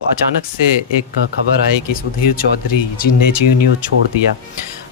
अचानक से एक खबर आई कि सुधीर चौधरी जी ने जी न्यूज़ छोड़ दिया।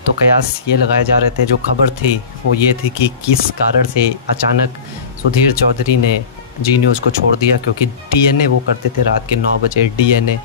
तो कयास ये लगाए जा रहे थे, जो खबर थी वो ये थी कि किस कारण से अचानक सुधीर चौधरी ने जी न्यूज़ को छोड़ दिया। क्योंकि डीएनए वो करते थे रात के 9 बजे, डीएनए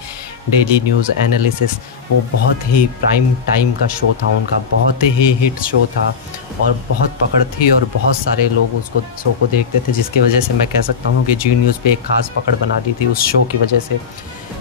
डेली न्यूज़ एनालिसिस, वो बहुत ही प्राइम टाइम का शो था उनका, बहुत ही हिट शो था और बहुत पकड़ थी और बहुत सारे लोग उसको शो को देखते थे, जिसकी वजह से मैं कह सकता हूँ कि जी न्यूज़ पे एक ख़ास पकड़ बना ली थी उस शो की वजह से।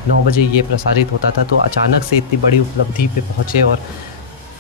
9 बजे ये प्रसारित होता था, तो अचानक से इतनी बड़ी उपलब्धि पे पहुँचे और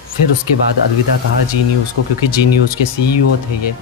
फिर उसके बाद अलविदा कहा जी न्यूज़ को, क्योंकि जी न्यूज़ के सीईओ थे ये।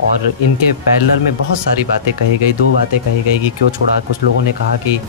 और इनके पैरेलल में बहुत सारी बातें कही गई, 2 बातें कही गई कि क्यों छोड़ा। कुछ लोगों ने कहा कि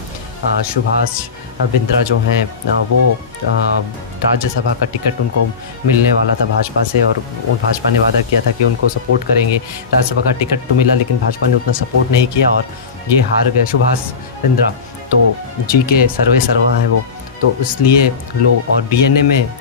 सुभाष बिंद्रा जो हैं वो राज्यसभा का टिकट उनको मिलने वाला था भाजपा से, और वो भाजपा ने वादा किया था कि उनको सपोर्ट करेंगे। राज्यसभा का टिकट तो मिला, लेकिन भाजपा ने उतना सपोर्ट नहीं किया और ये हार गए सुभाष बिंद्रा। तो जी के सर्वे सर्वा हैं वो, तो इसलिए लोग, और डीएनए में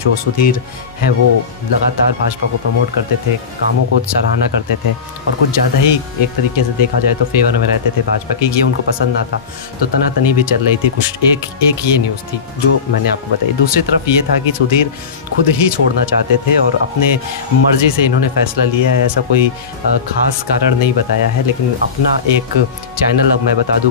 जो सुधीर हैं वो लगातार भाजपा को प्रमोट करते थे, कामों को सराहना करते थे और कुछ ज़्यादा ही एक तरीके से देखा जाए तो फेवर में रहते थे भाजपा की। ये उनको पसंद ना था, तो तनातनी भी चल रही थी कुछ। एक ये न्यूज़ थी जो मैंने आपको बताई। दूसरी तरफ ये था कि सुधीर खुद ही छोड़ना चाहते थे और अपने मर्ज़ी से इन्होंने फ़ैसला लिया है। ऐसा कोई ख़ास कारण नहीं बताया है, लेकिन अपना एक चैनल, अब मैं बता दूं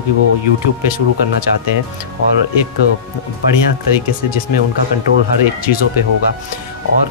कि वो यूट्यूब पे शुरू करना चाहते हैं और एक बढ़िया तरीके से जिसमें उनका कंट्रोल हर एक चीज़ों पे होगा। और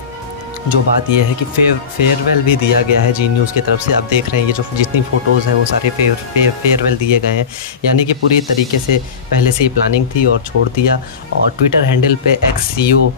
जो बात यह है कि फेयरवेल भी दिया गया है जी न्यूज़ की तरफ से। आप देख रहे हैं ये जो जितनी फ़ोटोज़ हैं वो सारे फेयरवेल दिए गए हैं, यानी कि पूरी तरीके से पहले से ही प्लानिंग थी और छोड़ दिया। और ट्विटर हैंडल पे एक्स सीईओ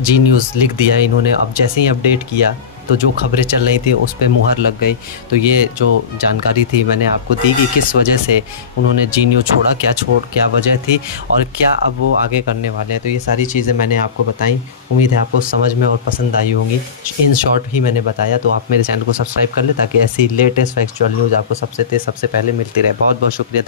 जी न्यूज़ लिख दिया इन्होंने। अब जैसे ही अपडेट किया तो जो खबरें चल रही थी उस पे मुहर लग गई। तो ये जो जानकारी थी मैंने आपको दी कि किस वजह से उन्होंने जी न्यूज़ छोड़ा, क्या वजह थी और क्या अब वो आगे करने वाले हैं। तो ये सारी चीज़ें मैंने आपको बताई, उम्मीद है आपको समझ में और पसंद आई होंगी। इन शॉर्ट ही मैंने बताया, तो आप मेरे चैनल को सब्सक्राइब कर लें ताकि ऐसी लेटेस्ट फैक्चुअल न्यूज़ आपको सबसे पहले मिलती रहे। बहुत बहुत शुक्रिया,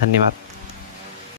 धन्यवाद।